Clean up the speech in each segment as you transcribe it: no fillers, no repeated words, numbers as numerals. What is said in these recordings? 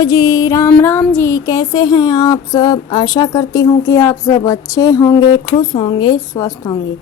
तो जी राम राम जी, कैसे हैं आप सब। आशा करती हूँ कि आप सब अच्छे होंगे, खुश होंगे, स्वस्थ होंगे।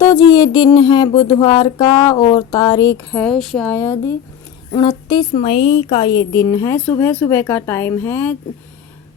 तो जी ये दिन है बुधवार का और तारीख है शायद 29 मई का। ये दिन है, सुबह सुबह का टाइम है।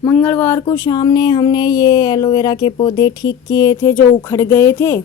मंगलवार को शाम ने हमने ये एलोवेरा के पौधे ठीक किए थे जो उखड़ गए थे।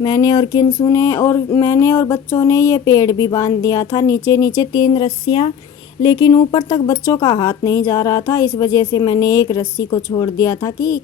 मैंने और बच्चों ने ये पेड़ भी बांध दिया था, नीचे नीचे 3 रस्सियाँ, लेकिन ऊपर तक बच्चों का हाथ नहीं जा रहा था। इस वजह से मैंने एक रस्सी को छोड़ दिया था कि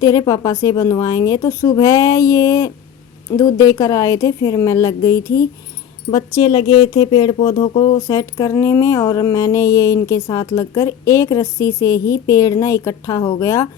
तेरे पापा से बंधवाएंगे। तो सुबह ये दूध देकर आए थे, फिर मैं लग गई थी। बच्चे लगे थे पेड़ पौधों को सेट करने में और मैंने ये इनके साथ लगकर एक रस्सी से ही पेड़ ना इकट्ठा हो गया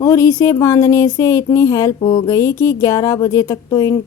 और इसे बांधने से इतनी हेल्प हो गई कि 11 बजे तक तो इन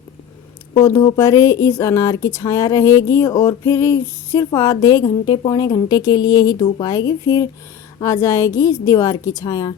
पौधों पर इस अनार की छाया रहेगी और फिर सिर्फ आधे घंटे पौने घंटे के लिए ही धूप आएगी, फिर आ जाएगी इस दीवार की छाया।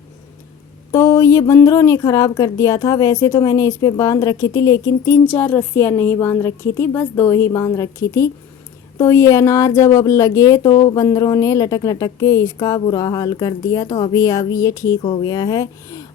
तो ये बंदरों ने ख़राब कर दिया था। वैसे तो मैंने इस पे बांध रखी थी, लेकिन 3-4 रस्सियाँ नहीं बांध रखी थी, बस 2 ही बांध रखी थी। तो ये अनार जब अब लगे तो बंदरों ने लटक लटक के इसका बुरा हाल कर दिया। तो अभी अभी ये ठीक हो गया है।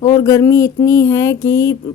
और गर्मी इतनी है कि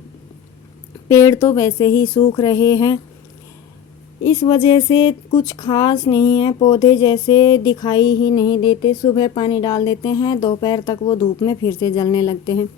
पेड़ तो वैसे ही सूख रहे हैं, इस वजह से कुछ खास नहीं है। पौधे जैसे दिखाई ही नहीं देते। सुबह पानी डाल देते हैं, दोपहर तक वो धूप में फिर से जलने लगते हैं।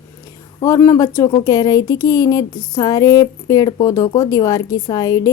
और मैं बच्चों को कह रही थी कि इन्हें सारे पेड़ पौधों को दीवार की साइड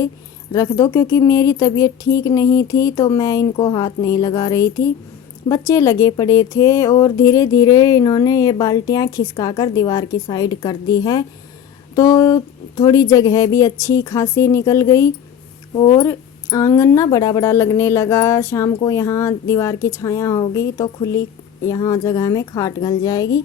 रख दो, क्योंकि मेरी तबीयत ठीक नहीं थी तो मैं इनको हाथ नहीं लगा रही थी। बच्चे लगे पड़े थे और धीरे धीरे इन्होंने ये बाल्टियाँ खिसका कर दीवार की साइड कर दी है। तो थोड़ी जगह भी अच्छी खासी निकल गई और आंगन ना बड़ा बड़ा लगने लगा। शाम को यहाँ दीवार की छाया होगी तो खुली यहाँ जगह में खाट गल जाएगी,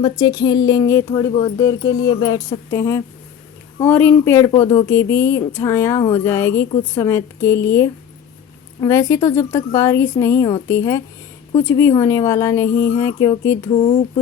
बच्चे खेल लेंगे, थोड़ी बहुत देर के लिए बैठ सकते हैं और इन पेड़ पौधों की भी छाया हो जाएगी कुछ समय के लिए। वैसे तो जब तक बारिश नहीं होती है कुछ भी होने वाला नहीं है, क्योंकि धूप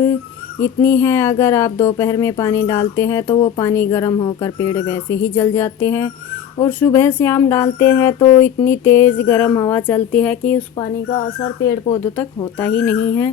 इतनी है। अगर आप दोपहर में पानी डालते हैं तो वो पानी गर्म होकर पेड़ वैसे ही जल जाते हैं, और सुबह शाम डालते हैं तो इतनी तेज़ गर्म हवा चलती है कि उस पानी का असर पेड़ पौधों तक होता ही नहीं है।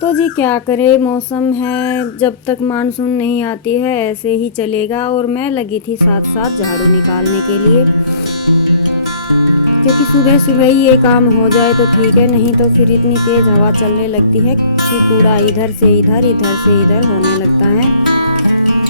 तो जी क्या करे, मौसम है, जब तक मानसून नहीं आती है ऐसे ही चलेगा। और मैं लगी थी साथ साथ झाड़ू निकालने के लिए, क्योंकि सुबह सुबह ही ये काम हो जाए तो ठीक है, नहीं तो फिर इतनी तेज़ हवा चलने लगती है कि कूड़ा इधर से इधर होने लगता है।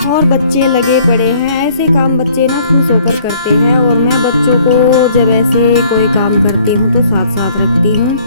और बच्चे लगे पड़े हैं, ऐसे काम बच्चे ना खुश होकर करते हैं। और मैं बच्चों को जब ऐसे कोई काम करती हूँ तो साथ साथ रखती हूँ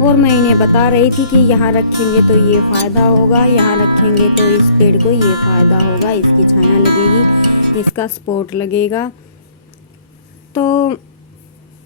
और मैं इन्हें बता रही थी कि यहाँ रखेंगे तो ये फ़ायदा होगा, यहाँ रखेंगे तो इस पेड़ को ये फ़ायदा होगा, इसकी छाया लगेगी, इसका सपोर्ट लगेगा। तो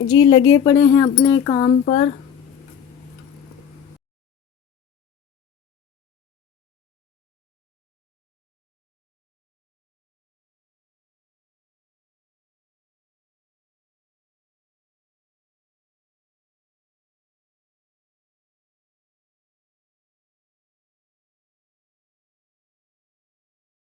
जी लगे पड़े हैं अपने काम पर।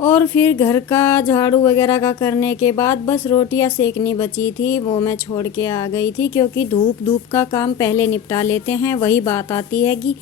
और फिर घर का झाड़ू वगैरह का करने के बाद बस रोटियां सेकनी बची थी, वो मैं छोड़ के आ गई थी, क्योंकि धूप का काम पहले निपटा लेते हैं। वही बात आती है कि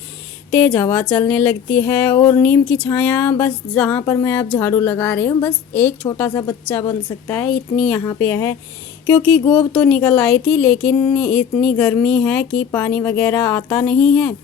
तेज़ हवा चलने लगती है और नीम की छाया बस जहाँ पर मैं अब झाड़ू लगा रही हूँ बस एक छोटा सा बच्चा बन सकता है, इतनी यहाँ पे है। क्योंकि गोब तो निकल आई थी, लेकिन इतनी गर्मी है कि पानी वगैरह आता नहीं है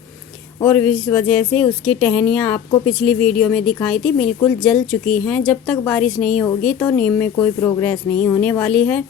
और इस वजह से उसकी टहनियाँ आपको पिछली वीडियो में दिखाई थी बिल्कुल जल चुकी हैं। जब तक बारिश नहीं होगी तो नीम में कोई प्रोग्रेस नहीं होने वाली है।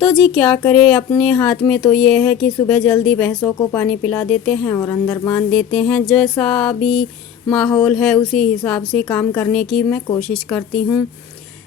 तो जी क्या करें, अपने हाथ में तो ये है कि सुबह जल्दी भैंसों को पानी पिला देते हैं और अंदर बांध देते हैं। जैसा भी माहौल है उसी हिसाब से काम करने की मैं कोशिश करती हूँ।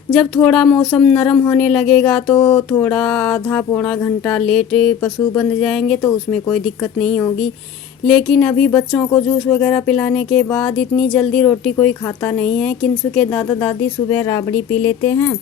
जब थोड़ा मौसम नरम होने लगेगा तो थोड़ा आधा पौना घंटा लेट पशु बंध जाएंगे तो उसमें कोई दिक्कत नहीं होगी। लेकिन अभी बच्चों को जूस वगैरह पिलाने के बाद इतनी जल्दी रोटी कोई खाता नहीं है। किंसु के दादा दादी सुबह राबड़ी पी लेते हैं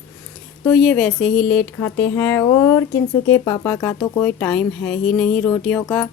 तो ये वैसे ही लेट खाते हैं, और किंसु के पापा का तो कोई टाइम है ही नहीं रोटियों का।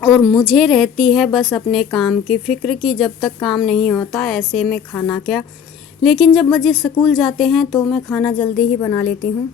और मुझे रहती है बस अपने काम की फ़िक्र कि जब तक काम नहीं होता ऐसे में खाना क्या। लेकिन जब बच्चे स्कूल जाते हैं तो मैं खाना जल्दी ही बना लेती हूँ।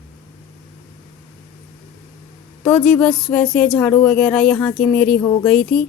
तो जी बस वैसे झाड़ू वगैरह यहाँ की मेरी हो गई थी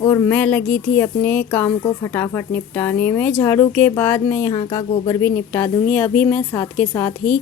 और मैं लगी थी अपने काम को फटाफट निपटाने में। झाड़ू के बाद मैं यहाँ का गोबर भी निपटा दूँगी। अभी मैं साथ के साथ ही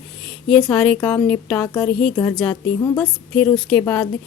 ये सारे काम निपटा कर ही घर जाती हूँ बस। फिर उसके बाद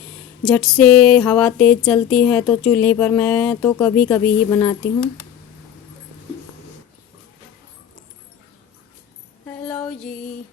झट से हवा तेज़ चलती है तो चूल्हे पर मैं तो कभी कभी ही बनाती हूँ। हेलो जी,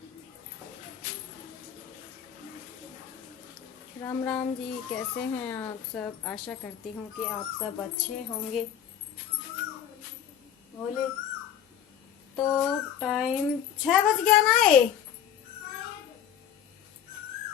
राम राम जी, कैसे हैं आप सब? आशा करती हूँ कि आप सब अच्छे होंगे। बोले तो टाइम 6 बज गया ना। ये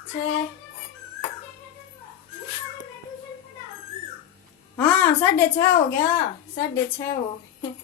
6, हाँ 6:30 हो गया, 6:30 हो गए।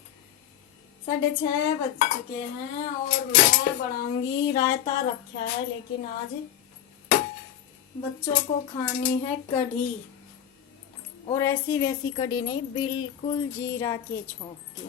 6:30 बज चुके हैं और मैं बनाऊंगी। रायता रखा है लेकिन आज बच्चों को खानी है कढ़ी, और ऐसी वैसी कढ़ी नहीं, बिल्कुल जीरा के छौंक की।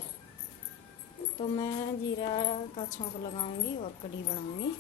तो मैं जीरा का छौंक लगाऊंगी और कढ़ी बनाऊंगी।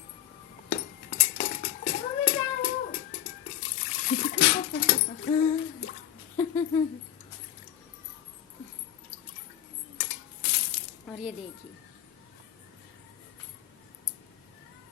और ये देखिए,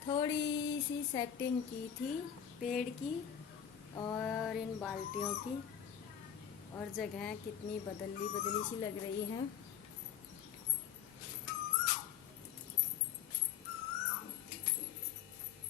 थोड़ी सी सेटिंग की थी पेड़ की और इन बाल्टियों की, और जगह कितनी बदली बदली सी लग रही है।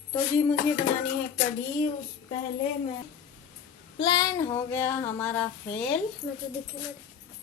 तो जी मुझे बनानी है कढ़ी। उस पहले मैं प्लान हो गया हमारा फेल।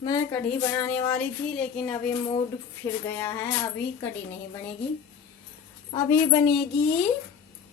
मैं कढ़ी बनाने वाली थी लेकिन अभी मूड फिर गया है। अभी कढ़ी नहीं बनेगी, अभी बनेगी,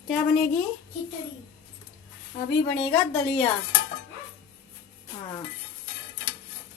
क्या बनेगी? खिचड़ी। अभी बनेगा दलिया। हाँ,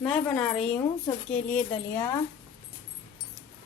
मैं बना रही हूँ सबके लिए दलिया,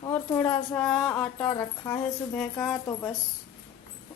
और थोड़ा सा आटा रखा है सुबह का, तो बस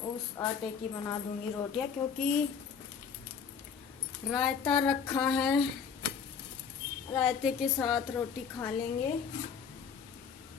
उस आटे की बना दूंगी रोटियां, क्योंकि रायता रखा है, रायते के साथ रोटी खा लेंगे।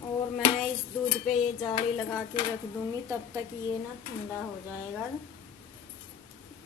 और मैं इस दूध पे ये जाली लगा के रख दूंगी, तब तक ये ना ठंडा हो जाएगा।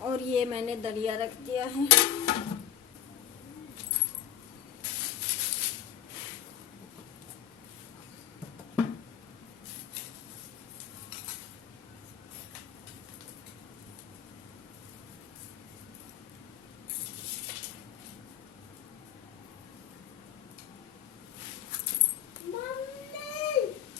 और ये मैंने दलिया रख दिया है।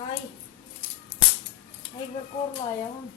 आई एक बार कोर लाया हूँ।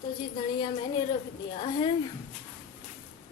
तो जी धनिया मैंने रख दिया है,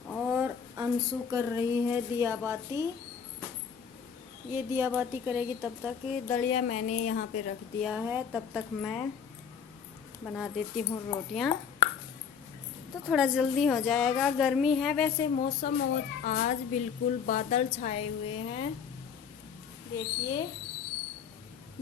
और अंशु कर रही है दिया बाती। ये दिया बाती करेगी तब तक दलिया मैंने यहाँ पे रख दिया है। तब तक मैं बना देती हूँ रोटियाँ, तो थोड़ा जल्दी हो जाएगा। गर्मी है वैसे, मौसम आज बिल्कुल बादल छाए हुए हैं। देखिए,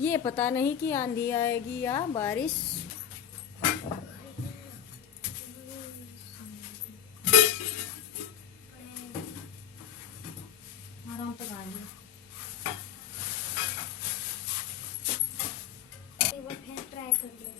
ये पता नहीं कि आंधी आएगी या बारिश। आराम तक आएंगे। एक बार फिर ट्राई कर ले।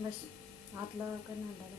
बस हाथ लगा कर ना डालो।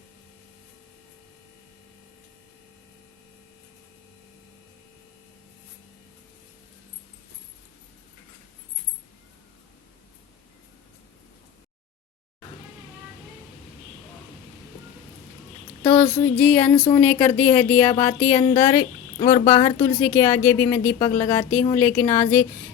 तो जी अंशु ने कर दी है दिया बाती अंदर, और बाहर तुलसी के आगे भी मैं दीपक लगाती हूँ, लेकिन आज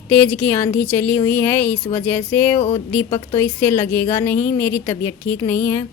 तेज की आंधी चली हुई है, इस वजह से और दीपक तो इससे लगेगा नहीं, मेरी तबीयत ठीक नहीं है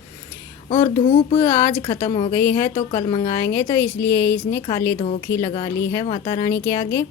और धूप आज ख़त्म हो गई है तो कल मंगाएंगे, तो इसलिए इसने खाली धोख ही लगा ली है माता रानी के आगे।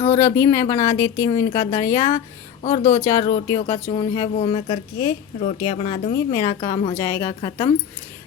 और अभी मैं बना देती हूँ इनका दलिया, और 2-4 रोटियों का चून है वो मैं करके रोटियां बना दूँगी, मेरा काम हो जाएगा ख़त्म।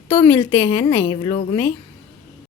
तो मिलते हैं नए व्लॉग में।